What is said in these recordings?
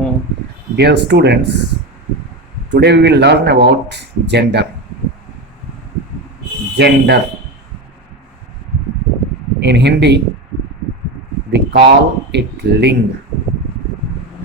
Dear students, today we will learn about gender. Gender. In Hindi, we call it लिंग.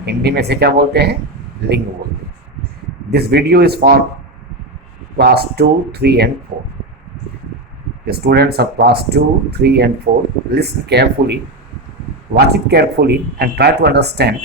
हिंदी में से क्या बोलते हैं? लिंग बोलते हैं. This video is for class 2, 3 and 4. The students of class 2, 3 and 4 listen carefully, watch it carefully and try to understand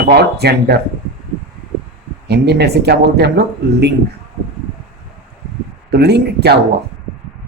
about gender. Hindi में से क्या बोलते हैं हम लोग? लिंग. तो लिंग क्या हुआ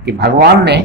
कि भगवान ने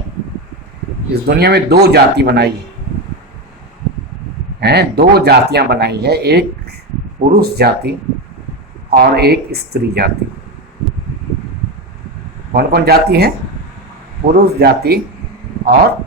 इस दुनिया में दो जाति बनाई है, दो जातियां बनाई है, एक पुरुष जाति और एक स्त्री जाति. कौन कौन जाति है? पुरुष जाति और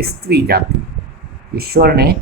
स्त्री जाति. ईश्वर ने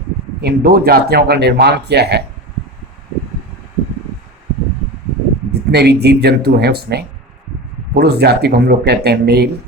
इन दो जातियों का निर्माण किया है. जितने भी जीव जंतु हैं उसमें पुरुष जाति को हम लोग कहते हैं मेल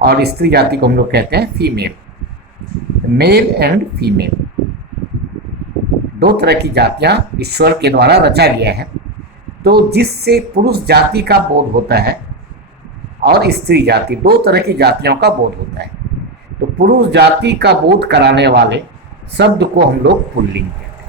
और स्त्री जाति को हम लोग कहते हैं फीमेल. मेल एंड फीमेल दो तरह की जातियां ईश्वर के द्वारा रचा गया है. तो जिससे पुरुष जाति का बोध होता है और स्त्री जाति, दो तरह की जातियों का बोध होता है. तो पुरुष जाति का बोध कराने वाले शब्द को हम लोग पुल्लिंग कहते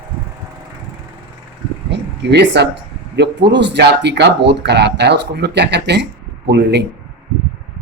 हैं. कि वे शब्द जो पुरुष जाति का बोध कराता है उसको हम लोग क्या कहते हैं? पुल्लिंग.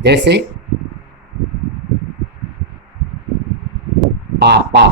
जैसे पापा.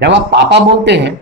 जब आप पापा बोलते हैं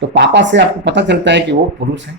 तो पापा से आपको पता चलता है कि वो पुरुष है,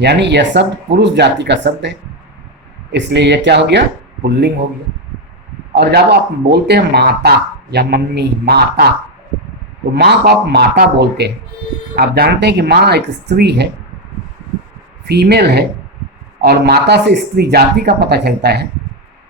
यानी यह शब्द पुरुष जाति का शब्द है, इसलिए यह क्या हो गया? पुल्लिंग हो गया. और जब आप बोलते हैं माता या मम्मी, माता, तो माँ को आप माता बोलते हैं. आप जानते हैं कि माँ एक स्त्री है, फीमेल है, और माता से स्त्री जाति का पता चलता है,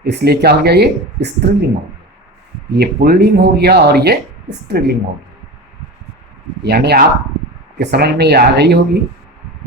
इसलिए क्या हो गया? ये स्त्रीलिंग हो गया. ये पुल्लिंग हो गया और ये स्त्रीलिंग हो गया. यानी आपके समझ में ये आ गई होगी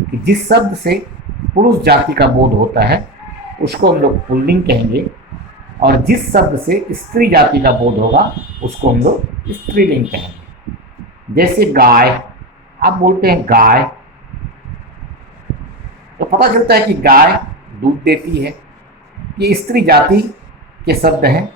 कि जिस शब्द से पुरुष जाति का बोध होता है उसको हम लोग पुल्लिंग कहेंगे, और जिस शब्द से स्त्री जाति का बोध होगा उसको हम लोग स्त्रीलिंग कहेंगे. जैसे गाय, आप बोलते हैं गाय, तो पता चलता है कि गाय दूध देती है. ये स्त्री जाति के शब्द हैं,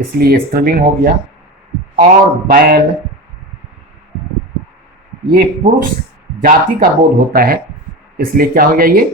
इसलिए स्त्रीलिंग हो गया. और बैल, ये पुरुष जाति का बोध होता है, इसलिए क्या हो गया? ये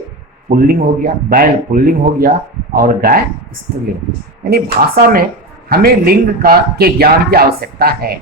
पुल्लिंग हो गया. बैल पुल्लिंग हो गया और गाय स्त्रीलिंग. यानी भाषा में हमें लिंग के ज्ञान की आवश्यकता है,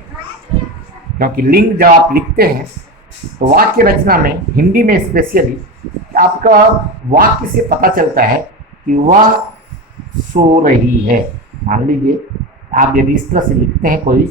क्योंकि लिंग जब आप लिखते हैं तो वाक्य रचना में, हिंदी में स्पेशली, आपका वाक्य से पता चलता है कि वह सो रही है. मान लीजिए आप यदि इस तरह से लिखते हैं कोई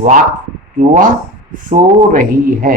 वाक्य कि वह सो रही है,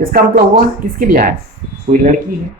इसका मतलब वह किसके लिए है? कोई लड़की है,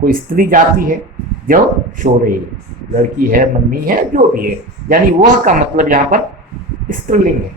कोई स्त्री जाति है जो सो रही है, लड़की है, मम्मी है, जो भी है, यानी वह का मतलब यहाँ पर स्त्रीलिंग है.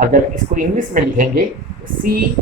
अगर इसको इंग्लिश में लिखेंगे, she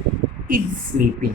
is sleeping.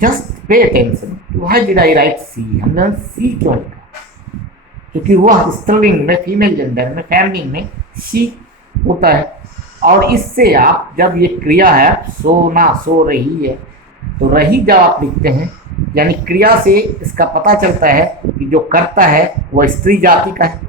Just pay attention, why did I write she. हमने सी क्यों लिखा? क्योंकि वह स्त्रीलिंग में, फीमेल जेंडर में, फेमिनिन में सी होता है. और इससे आप जब ये क्रिया है सोना, सो रही है, तो रही जब आप लिखते हैं, यानी क्रिया से इसका पता चलता है कि जो करता है वह स्त्री जाति का है,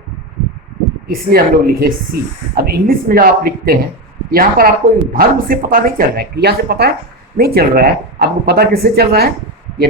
इसलिए हम लोग लिखे सी. अब इंग्लिश में जब आप लिखते हैं, यहाँ पर आपको वर्ब से पता नहीं चल रहा है, क्रिया से पता नहीं चल रहा है, आपको पता किससे चल रहा है? ये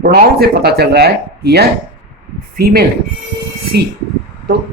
प्रोनाउन से पता चल रहा है कि यह फीमेल है, सी. तो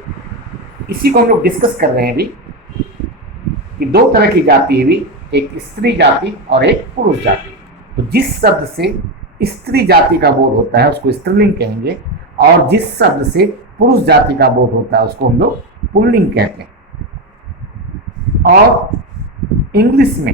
इसी को हम लोग डिस्कस कर रहे हैं अभी कि दो तरह की जाति है भी, एक स्त्री जाति और एक पुरुष जाति. तो जिस शब्द से स्त्री जाति का बोध होता है उसको स्त्रीलिंग कहेंगे, और जिस शब्द से पुरुष जाति का बोध होता है उसको हम लोग पुल्लिंग कहते हैं. और इंग्लिश में,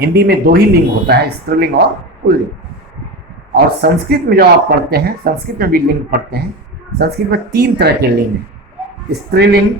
हिंदी में दो ही लिंग होता है, स्त्रीलिंग और पुल्लिंग. और संस्कृत में जब आप पढ़ते हैं, संस्कृत में भी लिंग पढ़ते हैं, संस्कृत में तीन तरह के लिंग हैं, स्त्रीलिंग,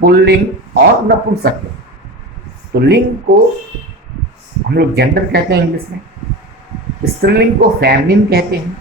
पुल्लिंग और नपुंसक. तो लिंग को हम लोग जेंडर कहते हैं इंग्लिश में, स्त्रीलिंग को फेमिनिन कहते हैं,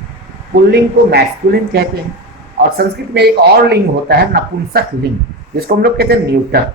पुल्लिंग को मैस्कुलिन कहते हैं, और संस्कृत में एक और लिंग होता है नपुंसक लिंग, जिसको हम लोग कहते हैं न्यूटर.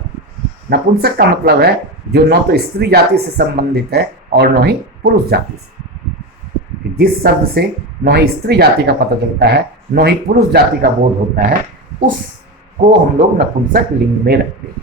नपुंसक का मतलब है जो न तो स्त्री जाति से संबंधित है और न ही पुरुष जाति से। जिस शब्द से न ही स्त्री जाति का पता चलता है न ही पुरुष जाति का बोध होता है उसको हम लोग नपुंसक लिंग में रखते हैं।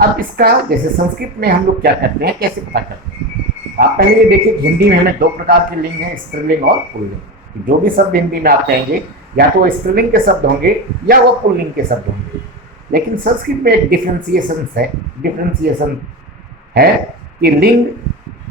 अब इसका जैसे संस्कृत में हम लोग क्या करते हैं, कैसे पता करते हैं, आप पहले ये देखिए हिंदी में हमें दो प्रकार के लिंग हैं, स्त्रीलिंग और पुल्लिंग। जो भी शब्द हिंदी में आप कहेंगे या तो स्त्रीलिंग के शब्द होंगे या वो पुल्लिंग के शब्द होंगे। लेकिन संस्कृत में एक डिफ्रेंसिएशन है कि लिंग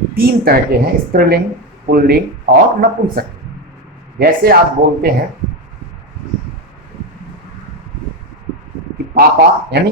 तीन तरह के हैं, स्त्रीलिंग, पुल्लिंग और नपुंसक। जैसे आप बोलते हैं कि पापा यानी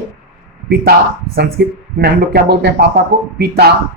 पिता, संस्कृत में हम लोग क्या बोलते हैं पापा को, पिता।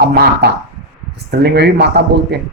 अब माता, स्त्रीलिंग में भी माता बोलते हैं,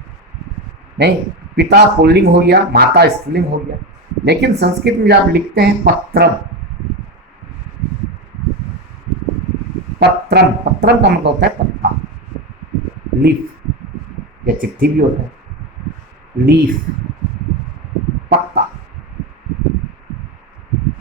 नहीं, पिता पुल्लिंग हो गया, माता स्त्रीलिंग हो गया। लेकिन संस्कृत में आप लिखते हैं पत्रम, पत्रम, पत्रम का मतलब होता है पत्ता, लीफ, या चिट्ठी भी होता है, लीफ, पत्ता।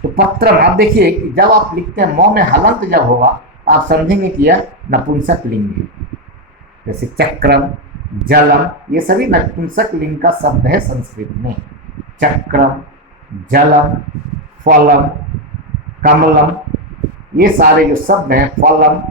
तो पत्रम, आप देखिए जब आप लिखते हैं मौ में हलंत जब होगा आप समझेंगे कि यह नपुंसक लिंग है। जैसे चक्रम, जलम, ये सभी नपुंसक लिंग का शब्द है संस्कृत में। चक्रम, जलम, फलम, कमलम, ये सारे जो शब्द हैं, फलम,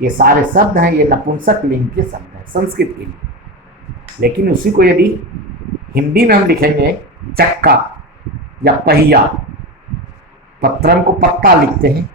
ये सारे शब्द हैं, ये नपुंसक लिंग के शब्द हैं संस्कृत के लिए। लेकिन उसी को यदि हिंदी में हम लिखेंगे चक्का या पहिया, पत्रम को पत्ता लिखते हैं,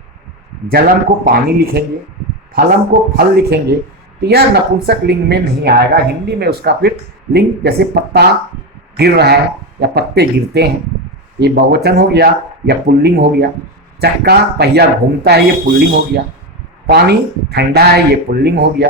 जलम को पानी लिखेंगे, फलम को फल लिखेंगे, तो यह नपुंसक लिंग में नहीं आएगा। हिंदी में उसका फिर लिंग, जैसे पत्ता गिर रहा है या पत्ते गिरते हैं, ये बहुवचन हो गया या पुल्लिंग हो गया। चक्का, पहिया घूमता है, ये पुल्लिंग हो गया। पानी ठंडा है, ये पुल्लिंग हो गया।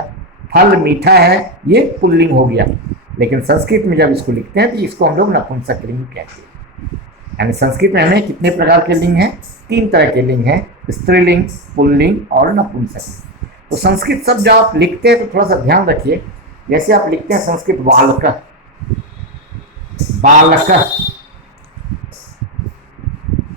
फल मीठा है, ये पुल्लिंग हो गया। लेकिन संस्कृत में जब इसको लिखते हैं तो इसको हम लोग नपुंसक लिंग कहते हैं। यानी संस्कृत में हमें कितने प्रकार के लिंग हैं, तीन तरह के लिंग हैं, स्त्रीलिंग, पुल्लिंग और नपुंसक। तो संस्कृत शब्द जब आप लिखते हैं तो थोड़ा सा ध्यान रखिए। जैसे आप लिखते हैं संस्कृत बालक, बालक,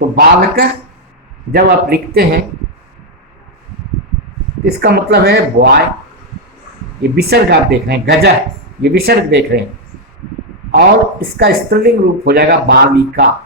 तो बालक जब आप लिखते हैं तो इसका मतलब है बॉय। ये विसर्ग आप देख रहे हैं, गजा, ये विसर्ग देख रहे हैं, और इसका स्त्रीलिंग रूप हो जाएगा बालिका।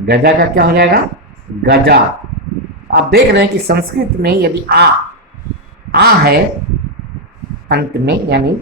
गजा का क्या हो जाएगा, गजा। आप देख रहे हैं कि संस्कृत में यदि आ है अंत में, यानी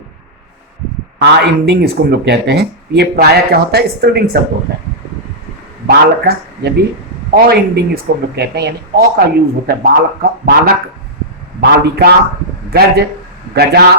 आ इंडिंग इसको हम लोग कहते हैं, ये प्रायः क्या होता है, स्त्रीलिंग शब्द होता है। बालक, यदि अ इंडिंग इसको हम लोग कहते हैं, यानी अ का यूज होता है, बालक, बालक, बालिका, गज, गजा।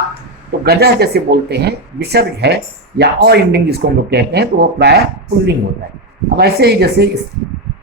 तो गजा जैसे बोलते हैं, विसर्ग है या अ इंडिंग जिसको हम लोग कहते हैं, तो वो प्रायः पुल्लिंग होता है। अब ऐसे ही जैसे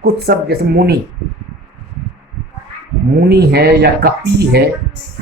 कुछ शब्द जैसे मुनि, मुनि है या कपि है,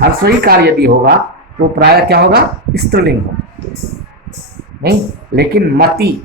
हर्षईकार यदि होगा तो प्रायः क्या होगा, स्त्रीलिंग होगा, नहीं। लेकिन मति,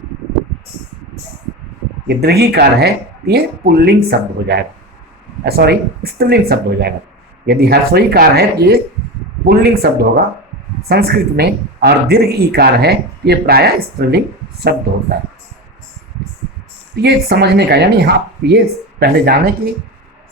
ये दीर्घिकार है, ये पुल्लिंग शब्द हो जाएगा, सॉरी स्त्रीलिंग शब्द हो जाएगा। यदि हर्षईकार है ये पुल्लिंग शब्द होगा संस्कृत में, और दीर्घ ईकार है ये प्रायः स्त्रीलिंग शब्द होता है। ये समझने का, यानी हाँ, ये पहले जाने कि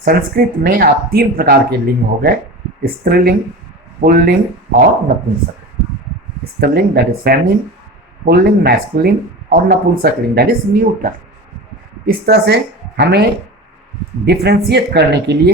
संस्कृत में आप तीन प्रकार के लिंग हो गए, स्त्रीलिंग, पुल्लिंग और नपुंसक। स्त्रीलिंग that is feminine, pulling masculine, और नपुंसक लिंग दैट इज न्यूट्रल। इस तरह से हमें डिफ्रेंशिएट करने के लिए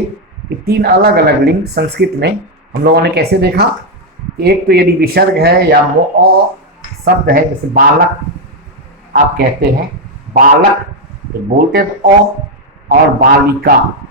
ये तीन अलग अलग लिंग संस्कृत में हम लोगों ने कैसे देखा। एक तो यदि विसर्ग है या शब्द है, जैसे बालक आप कहते हैं, बालक तो बोलते हैं तो ओ, और बालिका,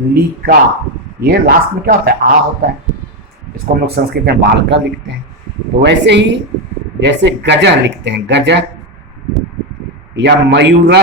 लिका, ये लास्ट में क्या होता है, आ होता है, इसको हम लोग संस्कृत में बालिका लिखते हैं। तो वैसे ही जैसे गजा लिखते हैं, गजा या मयूरा,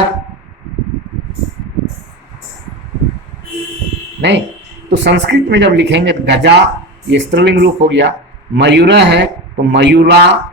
नहीं, तो संस्कृत में जब लिखेंगे तो गजा ये स्त्रीलिंग रूप हो गया, मयूरा है तो मयूरा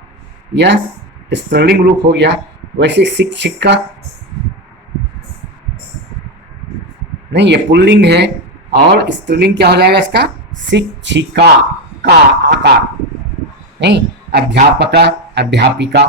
या स्त्रीलिंग रूप हो गया। वैसे शिक्षिका, नहीं, ये पुल्लिंग है, और स्त्रीलिंग क्या हो जाएगा इसका, शिक्षिका का आकार, नहीं, अध्यापका, अध्यापिका,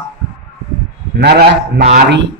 नर, नारी,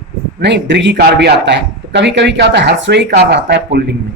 नहीं, दीर्घिकार भी आता है। तो कभी कभी क्या होता है, हर्षईकार आता है पुल्लिंग में,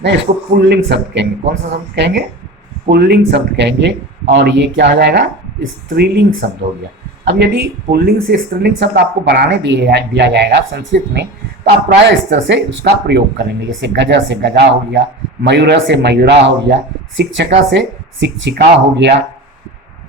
नहीं, इसको पुल्लिंग शब्द कहेंगे। कौन सा शब्द कहेंगे? पुल्लिंग शब्द कहेंगे। और ये क्या हो जाएगा? स्त्रीलिंग शब्द हो गया। अब यदि पुल्लिंग से स्त्रीलिंग शब्द आपको बनाने दिया जाएगा संस्कृत में, तो आप प्राय इस तरह से उसका प्रयोग करेंगे। जैसे गज से गजा हो गया, मयूर से मयूरा हो गया, शिक्षका से शिक्षिका हो गया।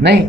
नहीं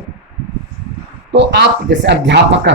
तो आप जैसे अध्यापक,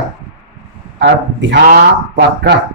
अध्यापक,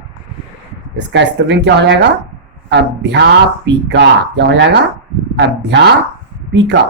इसका स्त्रीलिंग क्या हो जाएगा? अध्यापिका। क्या हो जाएगा? अध्यापिका।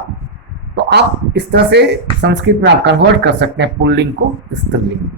तो आप इस तरह से संस्कृत में आप कन्वर्ट कर सकते हैं पुल्लिंग को स्त्रीलिंग।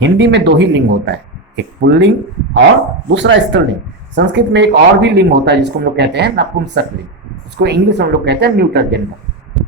हिंदी में दो ही लिंग होता है, एक पुल्लिंग और दूसरा स्त्रीलिंग। संस्कृत में एक और भी लिंग होता है जिसको हम लोग कहते हैं नपुंसक लिंग। उसको इंग्लिश में हम लोग कहते हैं न्यूटर जेंडर।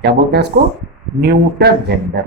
क्या बोलते हैं इसको? Neuter gender.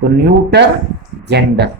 तो न्यूटर जेंडर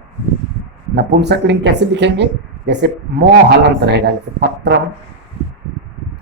नपुंसक लिंग कैसे दिखेंगे? जैसे मोहलंत रहेगा, जैसे पत्रम,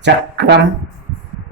चक्रम।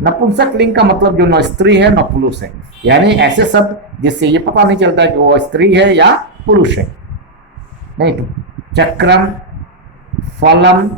नपुंसक लिंग का मतलब जो न स्त्री है न पुरुष है, यानी ऐसे शब्द जिससे ये पता नहीं चलता कि वो स्त्री है या पुरुष है। नहीं तो चक्रम, फलम,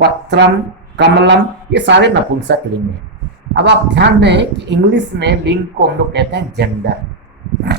पत्रम, कमलम, ये सारे नपुंसक लिंग हैं। अब आप ध्यान दें कि इंग्लिश में लिंग को हम लोग कहते हैं जेंडर।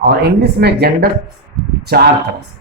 और इंग्लिश में जेंडर 4 तरह से।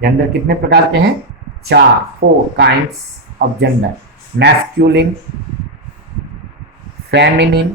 जेंडर कितने प्रकार के हैं? 4 kinds of gender. Masculine, feminine,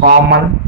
common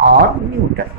और न्यूटर।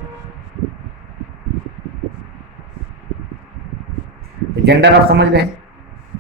जेंडर आप समझ रहे हैं?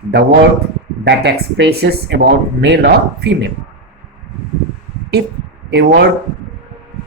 The word that expresses about male or female. If a word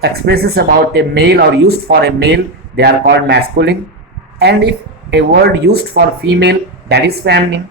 expresses about a male or used for a male, they are called masculine. And if a word used for female, that is feminine.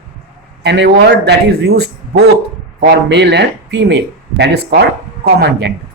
And a word that is used both for male and female, that is called common gender.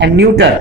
And neuter,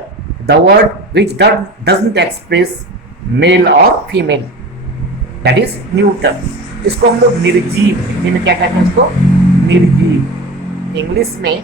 the word which doesn't express male or female, that is neuter. इसको हम लोग निर्जीव, हिंदी में क्या कहते हैं इसको? निर्जीव। इंग्लिश में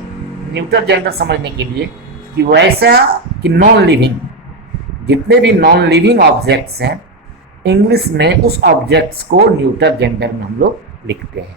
न्यूटर जेंडर समझने के लिए कि वैसा कि नॉन लिविंग, जितने भी नॉन लिविंग ऑब्जेक्ट्स हैं इंग्लिश में उस ऑब्जेक्ट्स को न्यूटर जेंडर में हम लोग लिखते हैं।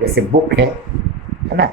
जैसे बुक है ना,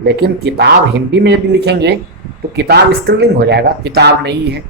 लेकिन किताब हिंदी में यदि लिखेंगे तो किताब स्त्रीलिंग हो जाएगा, किताब नहीं है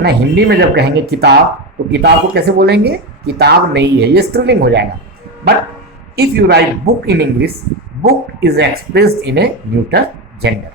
ना। हिंदी में जब कहेंगे किताब तो किताब को कैसे बोलेंगे? किताब नहीं है, ये स्त्रीलिंग हो जाएगा। But if you write book in English, book is expressed in a neuter gender.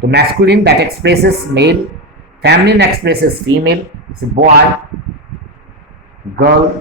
तो masculine that expresses male, feminine expresses female, boy, girl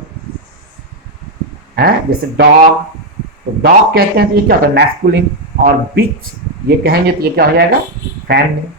है। जैसे डॉग, तो डॉग कहते हैं तो ये क्या होता है? मैस्कुलिन। और बिच ये कहेंगे तो ये क्या हो जाएगा? फेमिनिन।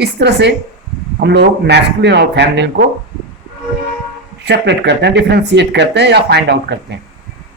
इस तरह से हम लोग मैस्कुलिन और फेमिनिन को सेपरेट करते हैं, डिफ्रेंशिएट करते हैं या फाइंड आउट करते हैं।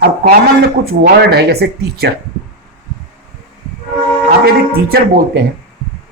अब कॉमन में कुछ वर्ड है, जैसे टीचर। आप यदि टीचर बोलते हैं,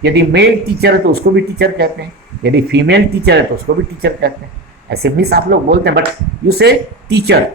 यदि मेल टीचर है तो उसको भी टीचर कहते हैं, यदि फीमेल टीचर है तो उसको भी टीचर कहते हैं। ऐसे मिस आप लोग बोलते हैं, बट यू से teacher,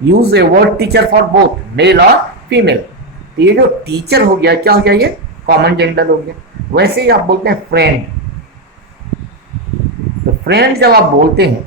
use a word teacher for both male और फीमेल। तो ये जो टीचर हो गया, क्या हो गया? ये कॉमन जेंडर हो गया। वैसे ही आप बोलते हैं फ्रेंड। तो फ्रेंड जब आप बोलते हैं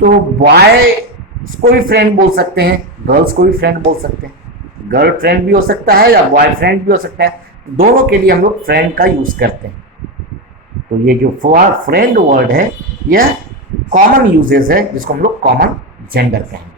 तो बॉयज को भी फ्रेंड बोल सकते हैं, गर्ल्स को भी फ्रेंड बोल सकते हैं। गर्ल फ्रेंड भी हो सकता है या बॉय फ्रेंड भी हो सकता है, दोनों के लिए हम लोग फ्रेंड का यूज करते हैं। तो ये जो फ्रेंड वर्ड है यह कॉमन यूजेस है, जिसको हम लोग कॉमन जेंडर कहेंगे।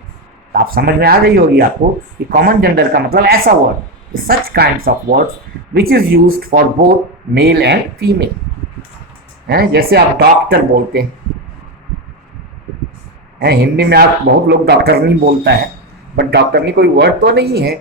तो आप समझ में आ गई होगी आपको कि कॉमन जेंडर का मतलब ऐसा word, such kinds of words which is used for both male and female। जैसे आप डॉक्टर बोलते हैं, हिंदी में आप बहुत लोग डॉक्टर नहीं बोलता है, बट डॉक्टर नहीं कोई वर्ड तो नहीं है,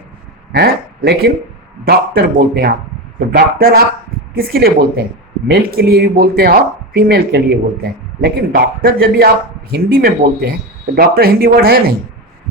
लेकिन डॉक्टर बोलते हैं आप। तो डॉक्टर आप किसके लिए बोलते हैं? मेल के लिए भी बोलते हैं और फीमेल के लिए बोलते हैं। लेकिन डॉक्टर यदि आप हिंदी में बोलते हैं तो डॉक्टर हिंदी वर्ड है नहीं।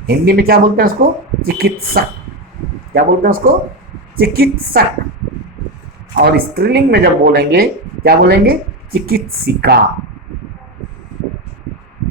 हिंदी में क्या बोलते हैं उसको? चिकित्सक। क्या बोलते हैं उसको? चिकित्सक। और स्त्रीलिंग में जब बोलेंगे क्या बोलेंगे? चिकित्सिका।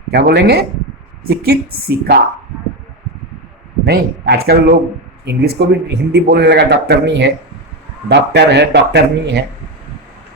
क्या बोलेंगे? चिकित्सिका। नहीं, आजकल लोग इंग्लिश को भी हिंदी बोलने लगा, डॉक्टर नहीं है। डॉक्टर है, डॉक्टरनी है,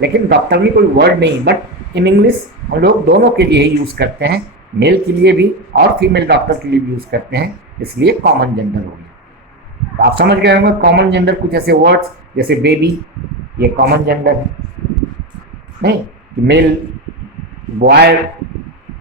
लेकिन डॉक्टरनी कोई वर्ड नहीं, बट इन इंग्लिश हम लोग दोनों के लिए ही यूज़ करते हैं, मेल के लिए भी और फीमेल डॉक्टर के लिए भी यूज़ करते हैं, इसलिए कॉमन जेंडर हो गया। तो आप समझ गए होंगे कॉमन जेंडर कुछ ऐसे वर्ड्स जैसे बेबी, ये कॉमन जेंडर है, नहीं कि मेल बॉय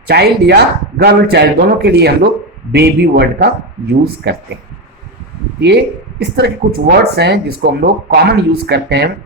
चाइल्ड या गर्ल चाइल्ड दोनों के लिए हम लोग बेबी वर्ड का यूज़ करते हैं। ये इस तरह के कुछ वर्ड्स हैं जिसको हम लोग कॉमन यूज़ करते हैं,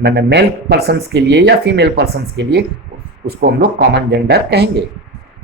मैंने मेल पर्सन्स के लिए या फीमेल पर्सन्स के लिए, उसको हम लोग कॉमन जेंडर कहेंगे।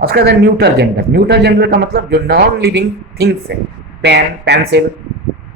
उसके बाद न्यूटर जेंडर। न्यूटर जेंडर का मतलब जो नॉन लिविंग थिंग्स है, पेन, पेंसिल,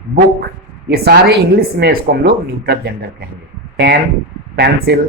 बुक, ये सारे इंग्लिश में इसको हम लोग न्यूटर जेंडर कहेंगे। पेन, पेंसिल,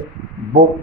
बुक,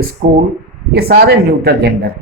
स्कूल, ये सारे न्यूटर जेंडर।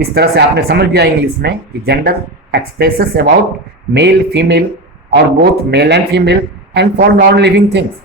इस तरह से आपने समझ लिया इंग्लिश में कि gender expresses about male, female और both male and female and for non-living things.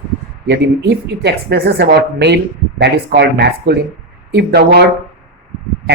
यदि if it expresses about male, that is called masculine. If the word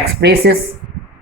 expresses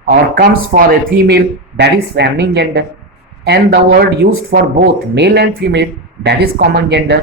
or comes for a female, that is feminine gender. And the word used for both male and female, that is common gender.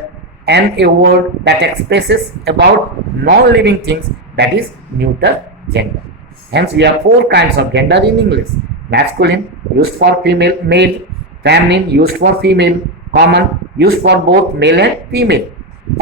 And a word that expresses about non-living things, that is neuter gender. Hence, we have 4 kinds of gender in English: masculine, used for female, male; feminine, used for female; common, used for both male and female;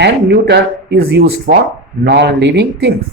and neuter is used for non-living things.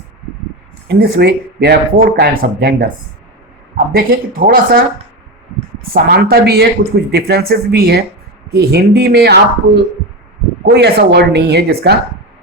In this way, there are 4 kinds of genders. अब देखिए कि थोड़ा सा समानता भी है, कुछ कुछ डिफरेंसेस भी है कि हिंदी में आप कोई ऐसा वर्ड नहीं है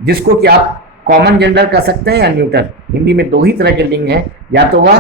जिसको कि आप कॉमन जेंडर कह सकते हैं या न्यूटर। हिंदी में 2 ही तरह के लिंग हैं, या तो वह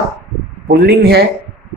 पुल्लिंग है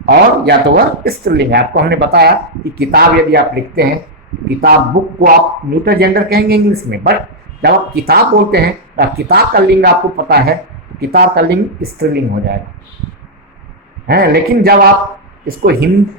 और या तो वह स्त्रीलिंग है। आपको हमने बताया कि किताब यदि आप लिखते हैं, किताब, बुक को आप न्यूटर जेंडर कहेंगे इंग्लिश में, बट जब आप किताब बोलते हैं तो किताब का लिंग आपको पता है, तो किताब का लिंग स्त्रीलिंग हो जाएगा है। लेकिन जब आप इसको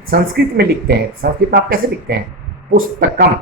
संस्कृत में लिखते हैं, संस्कृत में आप कैसे लिखते हैं? पुस्तकम,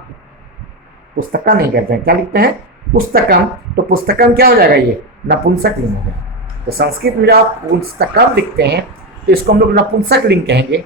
पुस्तका नहीं कहते हैं, क्या लिखते हैं? पुस्तकम। तो पुस्तकम क्या हो जाएगा? ये नपुंसक लिंग हो जाएगा। तो संस्कृत में जब आप पुस्तकम लिखते हैं तो इसको हम लोग नपुंसक लिंग कहेंगे।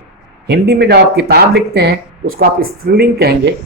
हिंदी में जब आप किताब लिखते हैं उसको आप स्त्रीलिंग कहेंगे,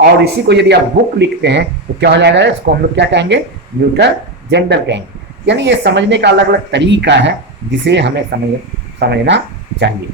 और इसी को यदि आप बुक लिखते हैं तो क्या हो जाएगा? इसको हम लोग क्या कहेंगे? न्यूटर जेंडर कहेंगे। यानी ये समझने का अलग अलग तरीका है जिसे हमें समझना चाहिए।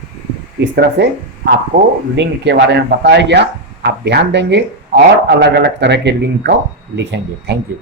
इस तरह से आपको लिंग के बारे में बताया गया, आप ध्यान देंगे और अलग अलग तरह के लिंग को लिखेंगे। Thank you.